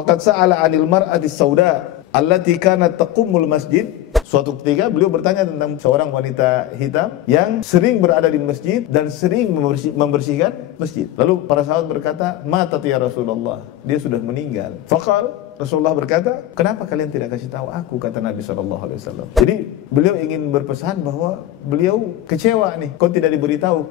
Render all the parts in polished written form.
Faqad sa'ala 'anil mar'ati sauda allati kanat taqumul masjid. Suatu ketika beliau bertanya tentang seorang wanita hitam yang sering berada di masjid dan sering membersihkan masjid. Lalu para sahabat berkata, "Matat ya Rasulullah." Dia sudah meninggal. Faqal, Rasulullah berkata, "Kenapa kalian tidak kasih tahu aku?" kata Nabi SAW. Jadi beliau ingin berpesan bahwa beliau kecewa nih, kok tidak diberitahu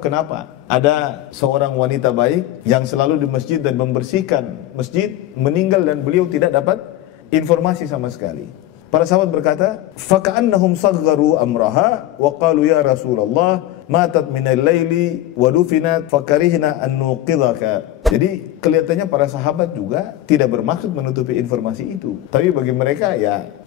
kenapa ada seorang wanita baik yang selalu di masjid dan membersihkan masjid meninggal dan beliau tidak dapat informasi sama sekali. Para sahabat berkata, "Faka'annahum sagharu amraha wa qalu ya Rasulullah matat minal laili wa dufinat fakarihna an nuqidhaka." Jadi kelihatannya para sahabat juga tidak bermaksud menutupi informasi itu. Tapi bagi mereka, ya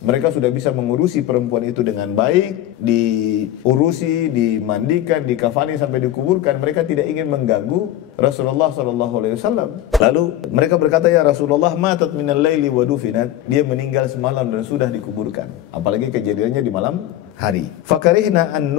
mereka sudah bisa mengurusi perempuan itu dengan baik, diurusi, dimandikan, dikafani sampai dikuburkan. Mereka tidak ingin mengganggu Rasulullah SAW. Lalu mereka berkata, "Ya Rasulullah, matat minal laili wa dufinat." Dia meninggal semalam dan sudah dikuburkan. Apalagi kejadiannya di malam hari. Fakarihna an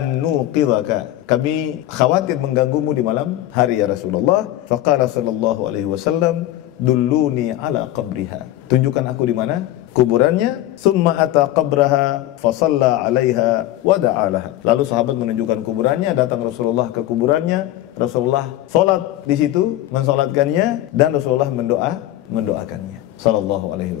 nuqidhaka. Kami khawatir mengganggumu di malam hari ya Rasulullah. Faqala sallallahu alaihi wasallam, "Dulluni ala qabriha." Tunjukkan aku di mana kuburannya. Summa ata qabraha fa shalla 'alaiha wa da'alaha. Lalu sahabat menunjukkan kuburannya, datang Rasulullah ke kuburannya. Rasulullah salat di situ, mensalatkannya dan Rasulullah mendoakannya sallallahu alaihi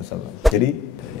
wasallam. Jadi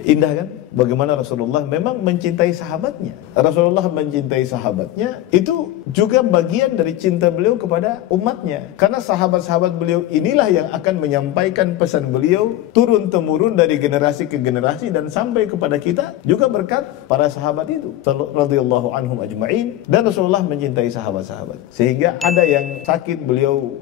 indah kan? Bagaimana Rasulullah memang mencintai sahabatnya. Rasulullah mencintai sahabatnya itu juga bagian dari cinta beliau kepada umatnya. Karena sahabat-sahabat beliau inilah yang akan menyampaikan pesan beliau turun-temurun dari generasi ke generasi dan sampai kepada kita juga berkat para sahabat itu. Radhiyallahu anhum ajma'in. Dan Rasulullah mencintai sahabat-sahabat. Sehingga ada yang sakit beliau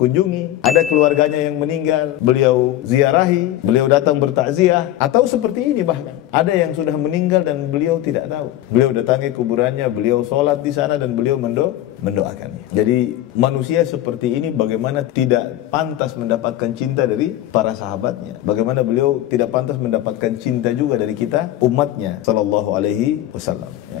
kunjungi, ada keluarganya yang meninggal beliau ziarahi, beliau datang bertakziah, atau seperti ini bahkan ada yang sudah meninggal dan beliau tidak tahu. Beliau datangi kuburannya, beliau sholat di sana dan beliau mendoakannya. Jadi manusia seperti ini bagaimana tidak pantas mendapatkan cinta dari para sahabatnya. Bagaimana beliau tidak pantas mendapatkan cinta juga dari kita umatnya sallallahu alaihi wasallam. Ya.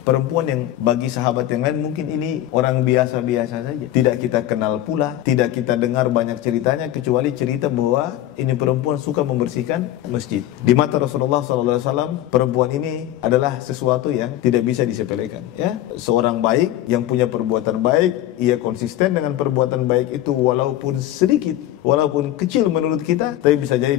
Perempuan yang bagi sahabat yang lain mungkin ini orang biasa-biasa saja. Tidak kita kenal pula, tidak kita dengar banyak ceritanya kecuali cerita bahwa ini perempuan suka membersihkan masjid. Di mata Rasulullah sallallahu alaihi wasallam perempuan ini adalah sesuatu yang tidak bisa disepelekan, ya. Seorang baik yang punya perbuatan baik, ia konsisten dengan perbuatan baik itu walaupun sedikit, walaupun kecil menurut kita, tapi bisa jadi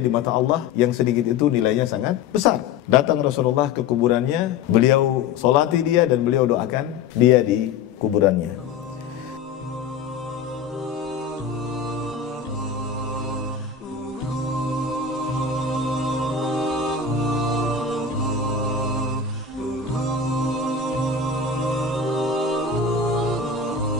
di mata Allah yang sedikit itu nilainya sangat besar. Datang Rasulullah ke kuburannya, beliau solati dia dan beliau doakan dia di kuburannya.